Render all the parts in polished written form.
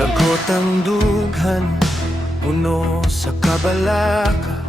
Nagotang dughan, puno sa kabalaka.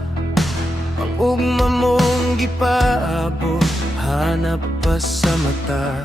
Ang ugma mong gipaabot, hanap pa sa mata.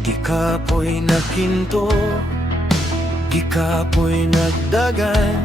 Gikapoy nakinto, gikapoy nagdagan.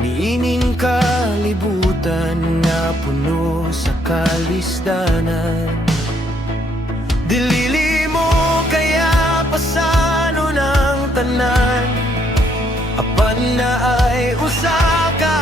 Niining kalibutan nga puno sa kalisdanan. Dilili mo kaya pasano ng tanan. Apan na ay usa ka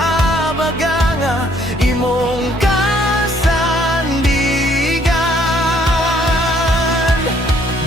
abaga nga imong kasandigan.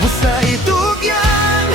Busa itugyan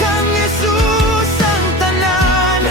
kang Jesus ang tanan.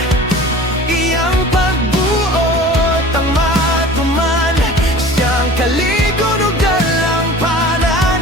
Iyang pagbuot ang matuman. Siyang kaligon ug dalampanan.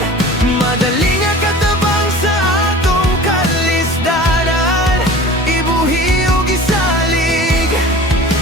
Madali nga katabang sa atong kalisdanan. Ibuhi ug isalig,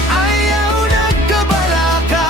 ayaw nagkabalaka.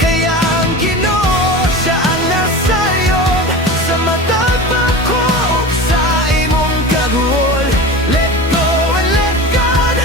Kaya ang Ginoo siya ang nasayod sa matag bako ug sa imong kagul. Let go and let God,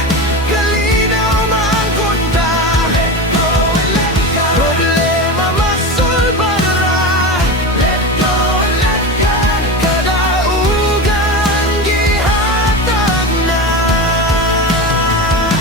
kalinaw maangkon ta. Let go and let God, problema masolbar ra. Let go and let God, kadaugan gihatag na.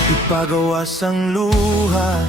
Ipagawas ang luha,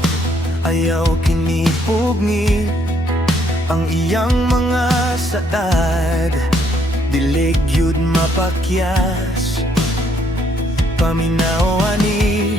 ayaw kinipugni. Ang iyang mga saad, dilig yun mapakyas. Paminaw ani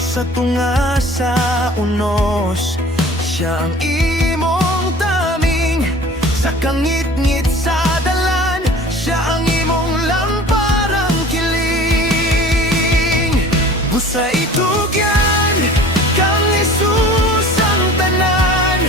sa tunga sa unos. Siya ang imong taming sa kangit-ngit sa dalan. Siya ang imong lamparang kiling. Busa itugyan kang Jesus ang tanan.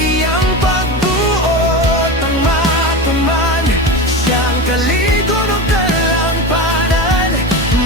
Iyang pagbuot ang matuman. Siyang kaligon ug dalampanan.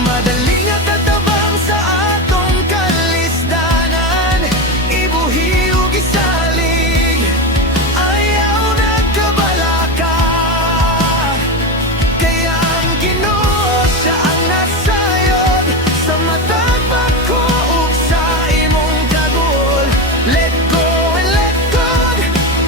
Madali nga tatabang sa atong kalisdanan. Ibuhi ug isalig, ayaw nagkabalaka. Kaya ang Ginoo siya ang nasayod sa matag bako ug sa imong kagul. Let go and let God,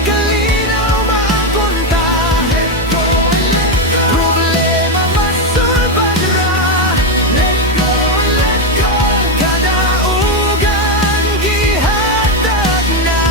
kalinaw maangkon ta. Let go and let God, problema masolbad ra. Let go and let God, kadaugan gihatag na.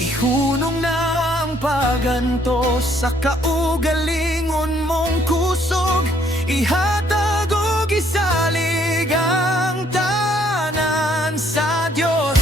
Ihunong na ang paganto sa kaugalingon mong kusog. Ihatag og isalig ang tanan sa Dios.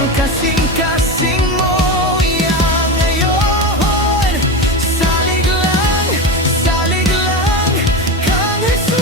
Ang kasing-kasing mo iyang ngayon. Salig lang kang Jesus.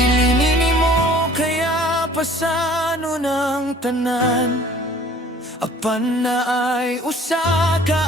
Ilinin mo kaya pasano ng tanan. Apan na ay usa ka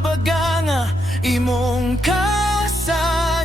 abaga nga imong kasandigan.